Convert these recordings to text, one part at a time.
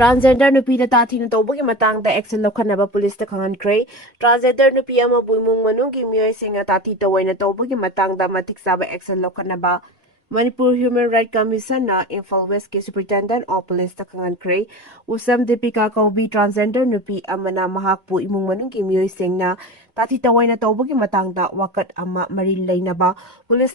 Transgender nupi da tathi na tawbagi matang da action lokhanaba police ta khangankre. Transgender nupi ama buimung manunggi miyoi singa tathi tawai na tawbagi matang da matik saba action lokhanaba Manipur Human Rights Commission na Imphal West ke Superintendent of Police ta khangankre. Usam Deepika Kaubi transgender nupi amana mahakpu imung manunggi miyoi singna tathi tawai na tawbagi matang da wakat ama maril lainaba police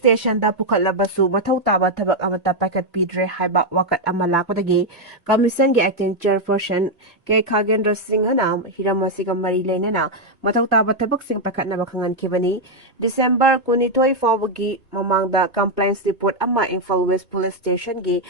station da pukhatlabasu mathau taba thabak amata packet pidre haiba wakat ama lakpadagi Commission ge acting chairperson ke Khagendra Singh na hiramasi ka mari lainana mathau taba thabak sing pakhatna bakhangan kibani December 22 fawagi mamangda complaints report ama Imphal West Police Station ge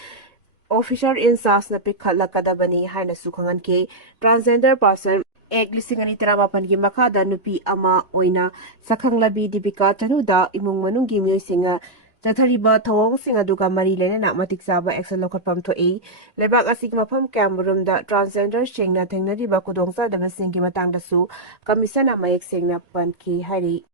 officer in charge na pikhatlakadabani haina sukhangan ke transgender person ek lising ani terapapan gi makada nupi ama oina sakhanglabi Deepika Chanuda imung manunggi miyoi singa Tathariba thawong singa duga mari lena na matik saba action lokhatpam thoi lebak asik mafam cameroon da transgender singna thengnariba kudongsa da singi matang da su commission amayek singna pan ki hari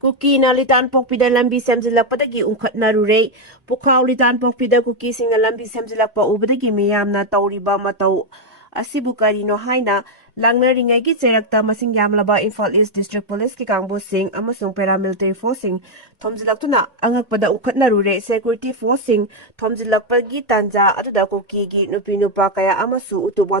Kuki na litan pokpida lambi semjilakpadagi ungkhatna rure pukhaw litan pokpida kuki singa lambi semjilakpa ubadagi miyamna tawriba matau asibu karino haina langnaringai ki cherakta masing yamlaba Imphal East District Police ki kangbo sing amasung paramilitary force sing thomjilaktuna angakpada ukhatna rure security force sing thomjilakpagi tanja aduda kuki gi nupi nupa kaya amasu utuba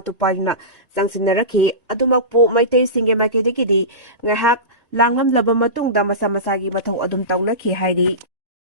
tuparina sangsinnarakhi adumakpu maitai singe makedikidi ngahak langlam laba matungda masa masagi mathau adum tawnakhi hairi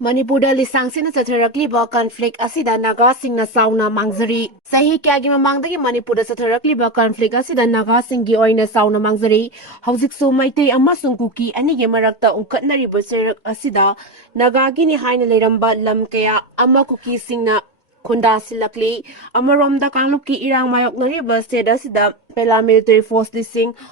Manipur da lisang sina satharakli ba conflict asida Naga singna Chaona Mangjari sahi kyagi mamangdagi Manipur da satharakli ba conflict asida Naga singi oina Chaona Mangjari hauzik so maitei amasung Kuki anige marakta ungkatnari baserak asida Naga gini haina leramba lam kaya ama Kuki singna Khunda silakli amaromda kanglupki Erang mayoknari ba state asida paramilitary force lising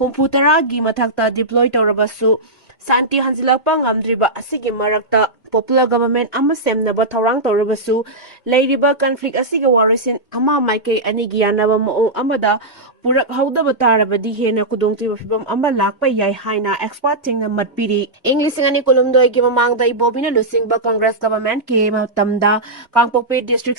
humputara gi mathakta deploy tawrabasu Santi Hanzilakpa ngamdriba asigi marakta popular government ama semnaba thawrang tawrabasu leiriba conflict asiga warisin ama maike anigi yanaba mo amada purak haudaba tarabadi hena kudongti fibam ama lakpa yai haina expert thing matpiri English ngani kolumdoi gi mamangda ibobina lusingba Congress government ke matamda Kangpokpe district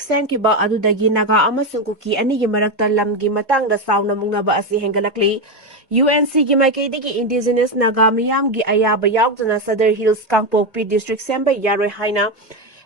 sen ki ba adudagi Naga ama Kuki anigi marakta lamgi matangda sauna mungnaba asi hengalakli UNC gi maikaidagi indigenous Naga miyam gi ayaba yaukdana Southern Hills Kangpokpi district semba yaroi haina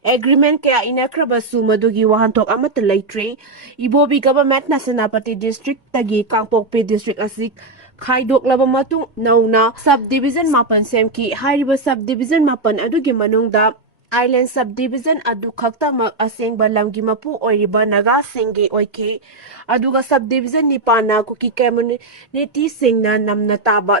agreement kaya inakrabasu madugi wahantok amata laitre ibobi government na Senapati district tagi Kangpokpi district asik khaidok laba matung nauna subdivision mapan semki hairiba subdivision mapan adugi manungda Island subdivision adu khakta mak asengba lamgi mapu oiriba Naga singi oike aduga subdivision nipana Kuki community singna namna taba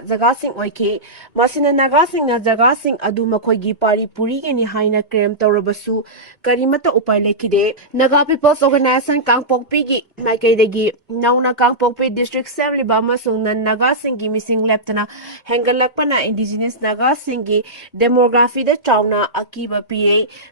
jaga sing oike masina Naga singna jaga sing adu makhoigi pari puri ge ni haina claim tawrabasu karimata upai lekide Naga People's Organization Kangpokpi gi maikaidagi nauna Kangpokpi district assembly ba masung Naga singi missing leptana hengalakpana indigenous Naga singi demography da Chaona akiba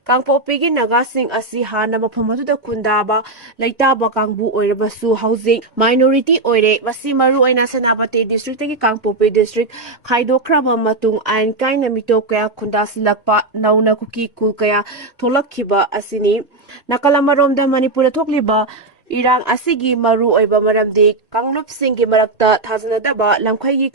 Kangpokpi Naga sing asi hana mafamadu da kundaba laitaba kangbu oirabasu housing minority oire basi maru aina Senapati district ki Kangpokpi district khaidokraba matung ain kaina mitok kaya kundas lakpa nauna Kuki ku kaya tholakhiba asini nakalamaromda Manipur thokliba Erang asigi maru oiba maramdi kanglup singi marakta thajanadaba lamkhaigi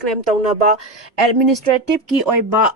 claim tawnaba administrative ki oiba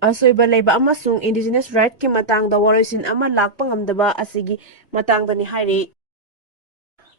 asoiba leiba amasung indigenous right ki matangda warisin ama lakpa ngamdaba asigi matangda ni hairi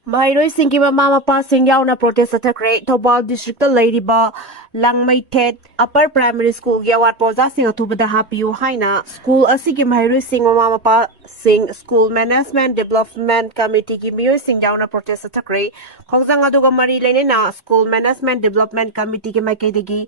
Mahairoi singki mama mapa sing yauna protest athakre Thobal district leiriba Langmai Thet upper primary school yawat poza sing athubada hapiu haina school asigi Mahairoi sing mama mapa sing school management development committee ki miyoi sing yauna protest athakre khongjang aduga mari leine na school management development committee ki maikaidagi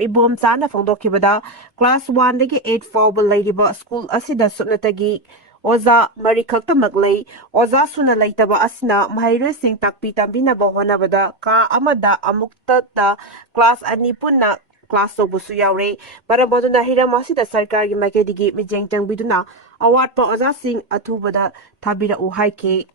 ibom chana phongdokhibada class 1 dagi 8 fawba leiriba school asida supnatagi Oza marikakta maglay Oza suna laitaba asina Mahairoi sing takpi tambina bahwanabada ka amada amukta ta class ani punna class sobusu yaure para boduna hiramasida sarkar gi makedigi mijengtang biduna award pa Oza sing athubada thabira uhaike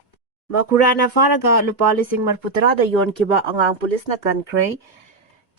makurana faraga lupali sing marputara da yon kiba angang police na kankre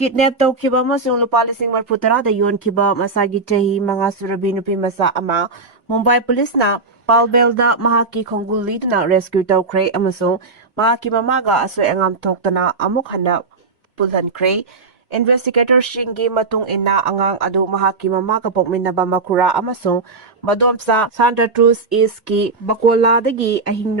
Kidnap taukiba amasung lupa lising marputara da yon kiba masagi chahi mga surabi nupi masa ama Mumbai Police na palbelda mahaki khongguli na rescue taukhre amasung mahaki mamaga asoy angam toktana amuk hana pulhankre investigator shingi matung ina angang adu mahaki mamaga pokminaba makura amasung madomsa Santa Cruz East ki bakola dagi ahing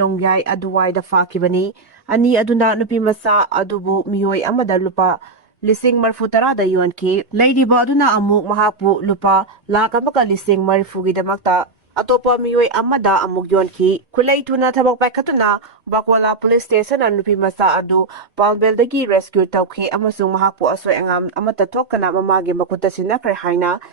nongyay aduway da fakibani ani aduna nupi masa adubu miyoy amada lupa lising marfutara da yuan ki lady ba aduna amuk mahakpu lupa lakabaka lising marfugi damakta atopa miyoy amada amuk yuan ki kulay tuna tabak paikatuna bakwala police station an nupi masa adu palbel dagi rescue tawki amasung mahakpu asoy angam amata tokkana mamagi makuta sinakre haina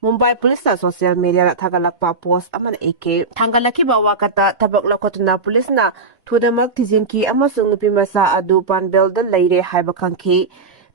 Mumbai Police na social media na Lakpa post aman eke tanggalaki bawa kata tabak lakotuna police na tudamak tizinki amasung nupi masa adu palbel da leire haibakangki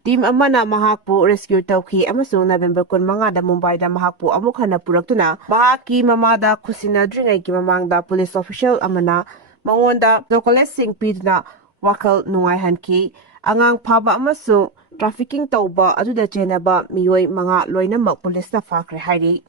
Team amana mahakpu rescue tauki amasung November kun mga da Mumbai da mahakpu amuk hana puraktuna bahaki mamada kusina dringay ki mamangda police official amana mangonda dokolesing pidna wakal nungayhan ki angang paba amasung trafficking tauba aduda chenaba miyoy mga loinamak police na fakre hairi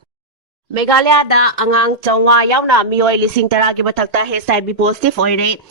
Meghalaya da angang Chaona yauna miyoy lising taragi batakta HIV positive oire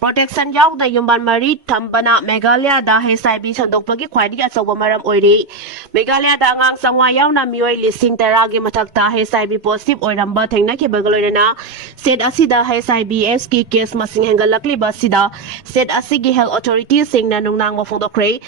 protection yauna yumban mari tambana Meghalaya da HIV sandokpagi khwaidi achawa maram oire Meghalaya da angang Chaona yauna miyoy lising taragi matakta HIV positive oiramba thengna ki bagaloina state asida HIV AIDS ki case masing hengalakli basida state asigi health authority singna nungnang mafongdokre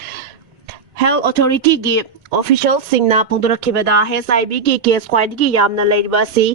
Health Authority gi official singna pungdurakibada HIV ki case khwaidigi yamna leiribasi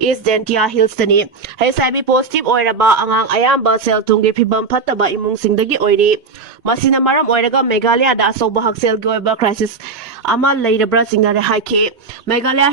is Dentia Hills tani HIV positive oiraba angang ayamba sel tungi phibam phataba imung singdagi oiri masina maram oiraga Meghalaya da asoba haksel gi oiba crisis ama leirabra singnare haike Meghalaya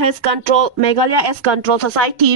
has control society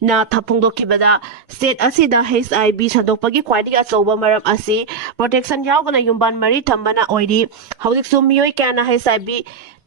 na thapungdokibada state asida HIV sadokpagi khwaidigi asoba maram asi protection yawgana yumban mari thambana oiri haudik sumiyoi kana HIV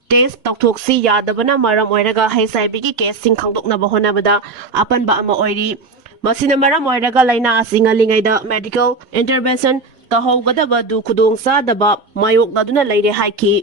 test toktoksi yadabana maram oiraga HIV ki case sing khangdoknaba honabada apanba ama oiri masina maram oiraga laina asinga lingaida medical intervention tahawgadaba du khudongsa daba mayok naduna leire haiki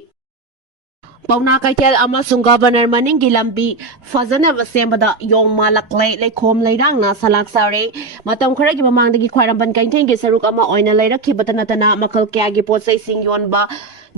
Pauna kaitel amasung governor maningi lambi fazana vasembada yong malaklay lekhom leirang na salaksare matam kharagi mamangdagi khwaramban kainthengi saruk ama oina leirakhibatanatana makal kyagi potsai sing yonba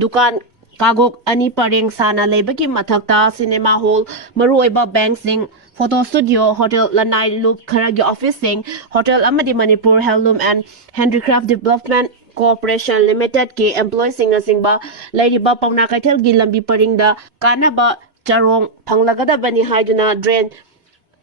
dukan Kagok ani pareng sana lebaki mathakta cinema hall maruoiba bank sing photo studio hotel lanai loop kharagi office sing hotel amadi Manipur Handloom and Handicraft Development Corporation Limited ke employee singba lairiba pauna kaithel gi lambi paringda kanaba charong phanglagada bani haiduna drain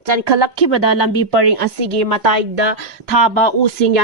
chan khalakkhibada lambi paring asigi mataida thaba using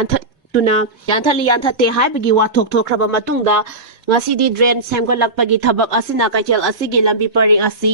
tuna yanthali yanthate haibagi wathok thokraba matungda ngasidi drain semgolakpagi thabak asina kaithel asigi lambi paring asi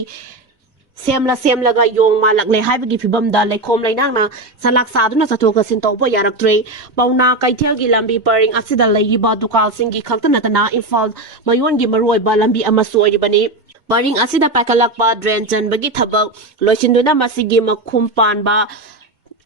semlaga yong malakle haibagi fibamda lekhom lainangna salak saduna sathoka sin tawba yaraktre pauna kaithel gi lambi paring asida leiba dukal singi khaktanatana Imphal mayongi maroiba lambi amasu oribani paring asida pakalakpa drain chanbagi thabak loisinduna masigi makhum panba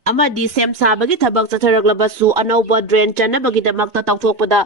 amadi sem sabagi thabak chatharaglabasu anauba drain chanabagi damakta tawthokpada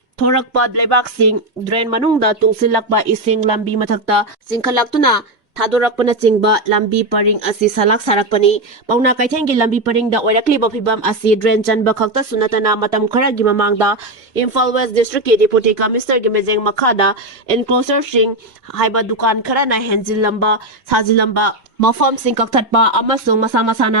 thorakpa lebak sing drain manungda tungsilakpa ising lambi mathakta singkhalaktuna Thadorakpana chingba lambi paring asi salak sarakpani pauna kaithengi lambi paring da oirakliba phibam asi drain chanba khakta sunatana matam kharagi mamangda Imphal West District ki Deputy Commissioner gi mejeng makhada enclosure sing haiba dukan kharana henjilamba sajilamba mafam sing kakthatpa amasung masana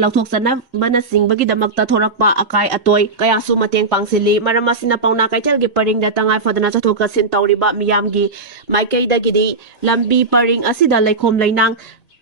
lauthokchana bana singbagi damakta thorakpa akai atoi kayasu mateng pangsili maramasina pauna kaithel gi paring da tangai fadana chathoka sin tawriba miyamgi maikai dagidi lambi paring asida leikhom lainang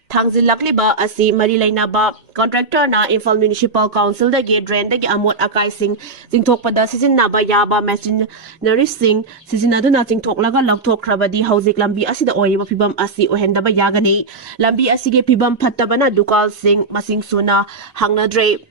Thangzilakliba asi mari lainaba contractor na Imphal Municipal Council dagi drain dagi amot akai sing jingthokpada sisinaba yaba machinery sing sisinaduna jingthoklaga lakthokrabadi hauzik lambi asida oiba phibam asi ohendaba yagani lambi asige phibam phattabana dukal sing masing suna hangnadre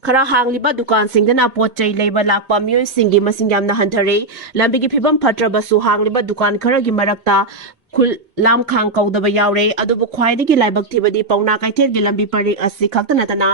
Khara hangliba dukan singdana pot chai leiba lakpa myoy singi masing yamna hanthare lambigi phibam phatrabasu hangliba dukan khara gi marakta khul lam khang kaudaba yaure adubu khwaidagi laibak thibadi pauna kaithel gi lambi pari asi khaltana tana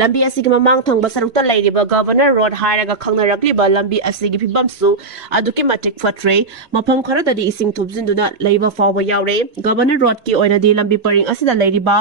lambi asi gi mamang thangba sarukta lairiba governor road hairaga khangnarakliba lambi asi gi phibamsu aduki matik fatre mafam kharadadi ising thubjinduna leiba fawba yaure governor road ki oinadi lambi pari asida lairiba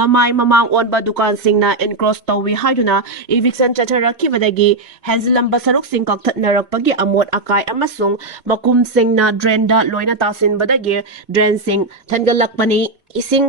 mamai mamang onba dukan singna encroach tawi haiduna eviction chacharakibadagi hanzilamba saruk sing kakhtnarakpagi amot akai amasung makum singna drainda loina tasinbadagi drain sing thangalakpani ising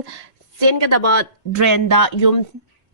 sengadaba drain da yum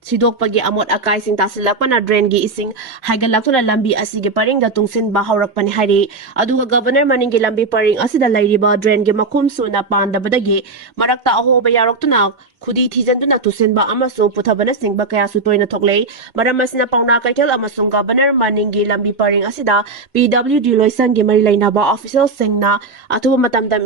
sidokpagi amot akai sing tasilakpana drain gi ising haigalakuna lambi asigi paring da tungsin bahaurakpani hari aduga governor maning gi lambi paring asida lairiba drain gi makum suna pandabadagi marakta ahoba yaroktuna khudi thijanduna tusinba amaso puthabana singba kaya sutoina thoklei maramasina pauna kaitel amasung governor maning gi lambi paring asida pwd loisang gi mari lainaba official singna atuba matamda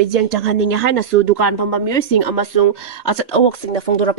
mijeng changhaninge haina su dukan phamba miyoi sing amasung asat awok singna fongdorap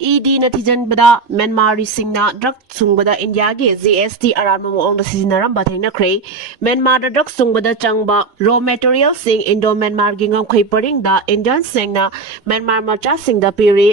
ED na thijanbada Myanmar singna drug sungbada India gi GST aran mo ong da sizinaramba thaina khrei Myanmar da drug sungbada changba raw material sing Indo Myanmar gi ngam khoi paring da Indian singna Myanmar macha sing da piri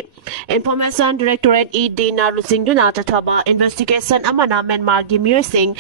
Information Directorate ED na rusingduna tathaba investigation amana Myanmar gi myo sing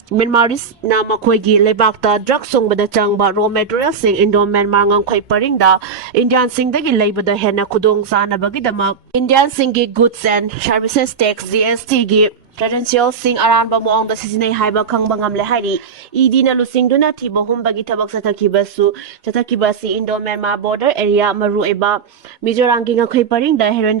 Myanmaris na makoigi lebakta drug sungbada changba raw material sing Indo Myanmar ngam khoi paring da Indian sing dagi leibada hena khudong sana bagi dama Indian sing gi goods and services tax GST gi credential sing aran ba moong da sizinai haiba khangba ngamle hari ED na lusing duna thiba humbagi thabak sathaki si Indo Myanmar border area maru eba Mizoram gi ngakhoi paring da heron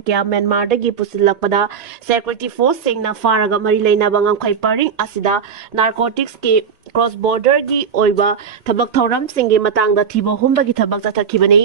kya Myanmar dagi pusilakpada security force sing na faraga mari leina ba ngakhoi paring asida narcotics ki cross border gi oiba thabak thoram singi matang da thiba humbagi thabak sathakibani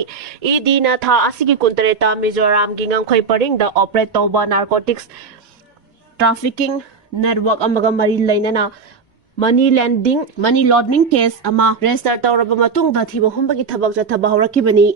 ED na tha asigi kuntareta Mizoram gi ngakhoi paring da operate toba narcotics trafficking network amaga mari lainana money laundering case ama register tawraba matung da thiba humbagi thabak jathaba horakibani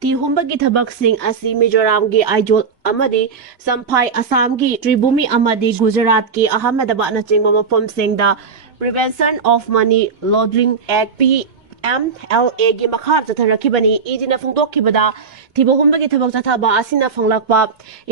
ti humbagi thabak sing asi Mizoram gi Aizol amadi Samphai Assam gi Tribhumi amadi Gujarat ki Ahmedabad na chingba mafam sing da Prevention of Money Laundering Act MLA gi makha jatharakibani idina phongdokkibada thiba humbagi thabak jathaba asina phanglakpa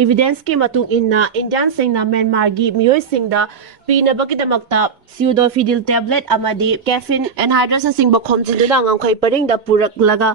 evidence ki matung inna Indian singna Myanmar gi miyoi singda pinabagi damakta pseudoephedrine tablet amadi caffeine anhydrous singba khomjinduna ngamkhai paring da puraklaga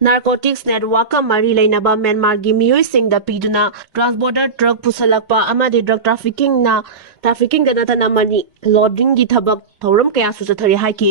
Narcotics network ka mari lainaba Myanmar gi miyoi singda piduna transborder drug pusalakpa amadi drug trafficking da natana money laundering gi thabak thoram kaya su chathari haiki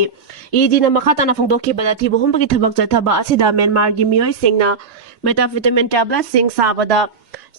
idina makhata na phongdokki badati bohumbagi thabak chathaba asida Myanmar gi miyoi singna methamphetamine tablet sing sabada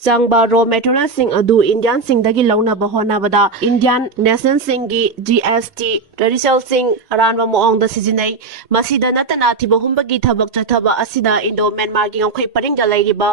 changba raw material sing adu Indian sing dagi launa bahona bada Indian nation sing gi GST traditional sing aranwa moong da sizinai masida natana thiba humbagi thabak chathaba asida Indo Myanmar gi ngkhoi paring da lairiba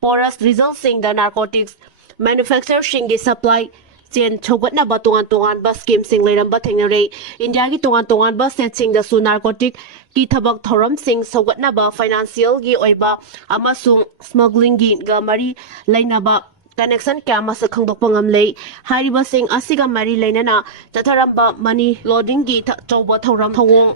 porous result sing da narcotics manufacturer sing gi supply chain chogatna ba tongan ba scheme sing leiramba thengnare India gi tongan ba state sing da su narcotic ki thabak thoram sing sogatna ba financial gi oiba amasung smuggling gi ga mari lainaba connection kya masa khangdokpa ngamlei hariba sing asiga mari lainana chatharamba money laundering gi chawba thoram thawong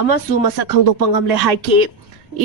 amasu masa khangdokpa ngamle haiki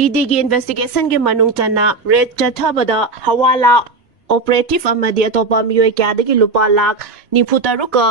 ED gi investigation gi manung chana red chathabada hawala operative amadi atopa miyoi kyadagi lupa lakh niphutaruka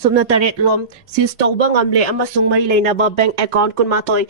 sumna taret lom sis tawba ngamle amasung mari lainaba bank account kunmathoi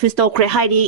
fistokre hairi